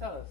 tell us.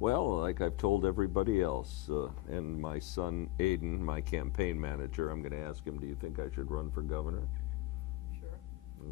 Well, like I've told everybody else, and my son Aiden, my campaign manager, I'm going to ask him, do you think I should run for governor? Sure.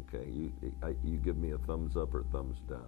Okay, you give me a thumbs up or thumbs down.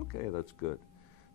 Okay, that's good.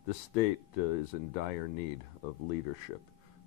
The state is in dire need of leadership.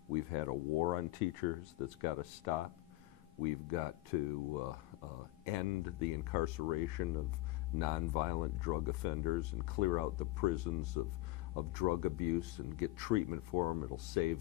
We've had a war on teachers that's got to stop. We've got to end the incarceration of nonviolent drug offenders and clear out the prisons of drug abuse and get treatment for them. It'll save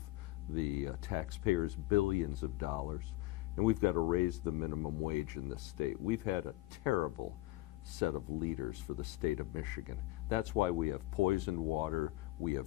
the taxpayers billions of dollars. And we've got to raise the minimum wage in this state. We've had a terrible set of leaders for the state of Michigan. That's why we have poisoned water. We have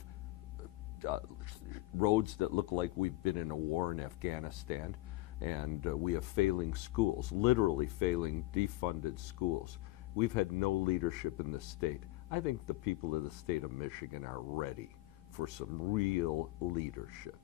roads that look like we've been in a war in Afghanistan. And we have failing schools, literally failing defunded schools. We've had no leadership in this state. I think the people of the state of Michigan are ready for some real leadership.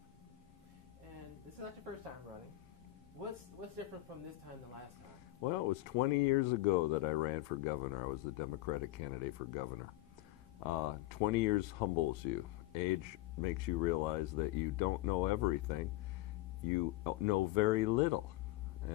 And this is not your first time running. What's different from this time than last time? Well, it was 20 years ago that I ran for governor. I was the Democratic candidate for governor. 20 years humbles you. Age makes you realize that you don't know everything. You know very little.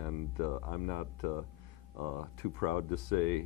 And I'm not too proud to say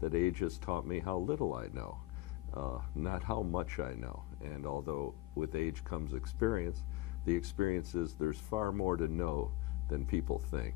that age has taught me how little I know, not how much I know. And although with age comes experience, the experience is there's far more to know than people think.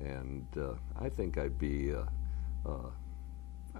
And I think I'd be,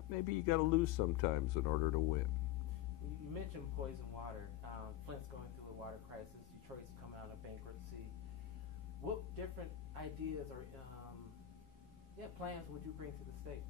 maybe you got to lose sometimes in order to win. You mentioned poison water. Flint's going through a water crisis. Detroit's coming out of bankruptcy. What different ideas or plans would you bring to the state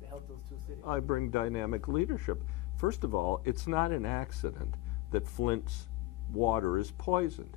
to help those two cities? I bring dynamic leadership. First of all, it's not an accident that Flint's water is poisoned.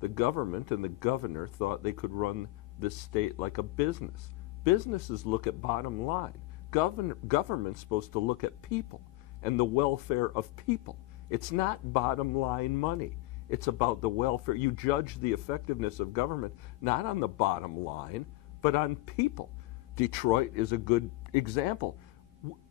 The government and the governor thought they could run this state like a business. Businesses look at bottom line. Government's supposed to look at people and the welfare of people. It's not bottom line money. It's about the welfare. You judge the effectiveness of government not on the bottom line, but on people. Detroit is a good example.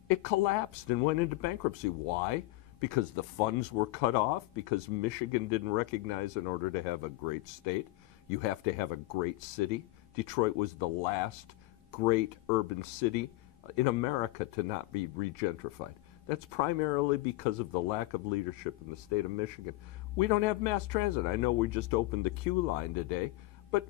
It collapsed and went into bankruptcy. Why? Because the funds were cut off, because Michigan didn't recognize in order to have a great state, you have to have a great city. Detroit was the last great urban city in America to not be regentrified. That's primarily because of the lack of leadership in the state of Michigan. We don't have mass transit. I know we just opened the Q line today, but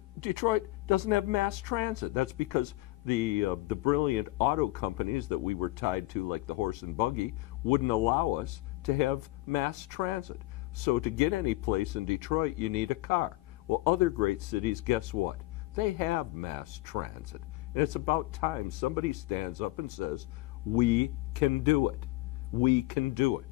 Detroit doesn't have mass transit. That's because the brilliant auto companies that we were tied to, like the horse and buggy, wouldn't allow us to have mass transit. So to get any place in Detroit, you need a car. Well, other great cities, guess what? They have mass transit. And it's about time somebody stands up and says, we can do it. We can do it.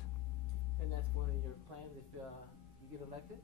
And that's one of your plans if you get elected?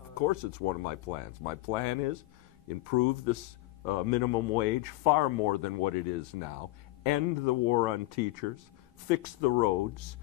Of course it's one of my plans. My plan is improve this minimum wage far more than what it is now, end the war on teachers, fix the roads,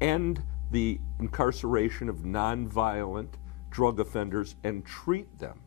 end the incarceration of nonviolent drug offenders and treat them.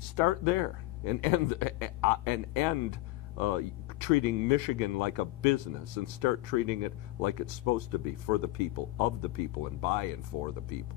Start there and end treating Michigan like a business and start treating it like it's supposed to be, for the people, of the people, and by and for the people.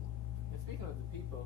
And speaking of the people,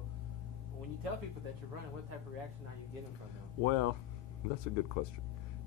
when you tell people that you're running, what type of reaction are you getting from them? Well, that's a good question.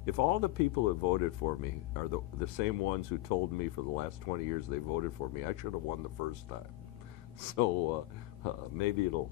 If all the people who voted for me are the same ones who told me for the last 20 years they voted for me, I should have won the first time. So maybe it'll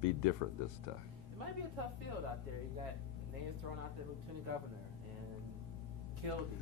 be different this time. It might be a tough field out there. You got names thrown out there, Lieutenant Governor and Kildee.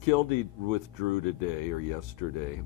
Kildee withdrew today or yesterday.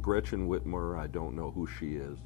Gretchen Whitmer, I don't know who she is.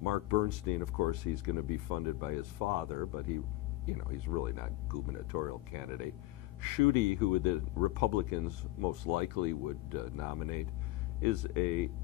Mark Bernstein, of course, he's going to be funded by his father, but he's really not a gubernatorial candidate. Schuette, who the Republicans most likely would nominate,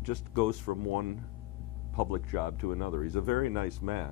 just goes from one public job to another. He's a very nice man,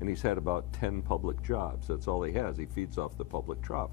and he's had about 10 public jobs. That's all he has. He feeds off the public trough.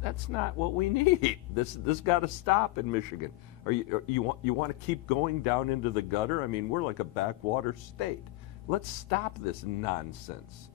That's not what we need. This got to stop in Michigan. You want to keep going down into the gutter? I mean, we're like a backwater state. Let's stop this nonsense.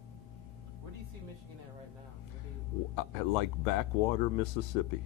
Where do you see Michigan at right now? Like backwater Mississippi.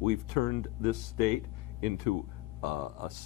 We've turned this state into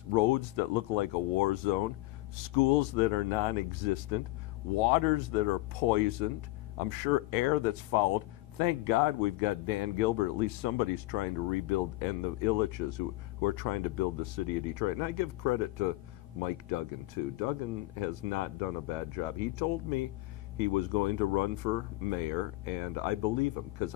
roads that look like a war zone, schools that are non-existent, waters that are poisoned, I'm sure air that's fouled. Thank God we've got Dan Gilbert. At least somebody's trying to rebuild, and the Illiches who are trying to build the city of Detroit. And I give credit to Mike Duggan, too. Duggan has not done a bad job. He told me he was going to run for mayor, and I believe him, because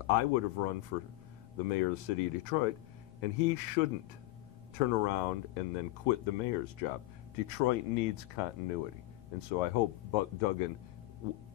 I would have run for the mayor of the city of Detroit, and he shouldn't turn around and then quit the mayor's job. Detroit needs continuity, and so I hope Duggan,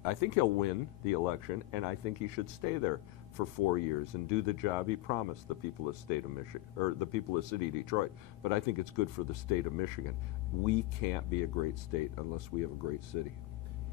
I think he'll win the election, and I think he should stay there for 4 years and do the job he promised the people of the state of Michigan, or the people of the city of Detroit. But I think it's good for the state of Michigan. We can't be a great state unless we have a great city.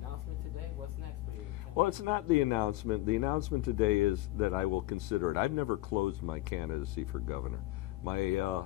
Announcement today, what's next for you? Well, it's not the announcement. The announcement today is that I will consider it. I've never closed my candidacy for governor. My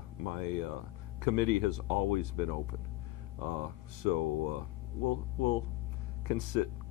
committee has always been open. So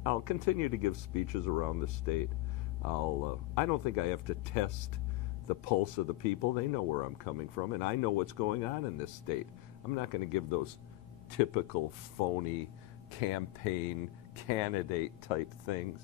I'll continue to give speeches around the state. I don't think I have to test the pulse of the people. They know where I'm coming from, and I know what's going on in this state. I'm not going to give those typical phony campaign candidate type things.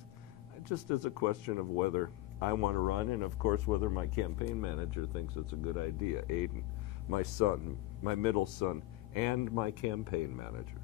Just as a question of whether I want to run, and of course whether my campaign manager thinks it's a good idea. Aiden, my son, my middle son, and my campaign manager.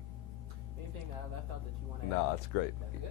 Anything left out that you want to add? No, that's great. That's good.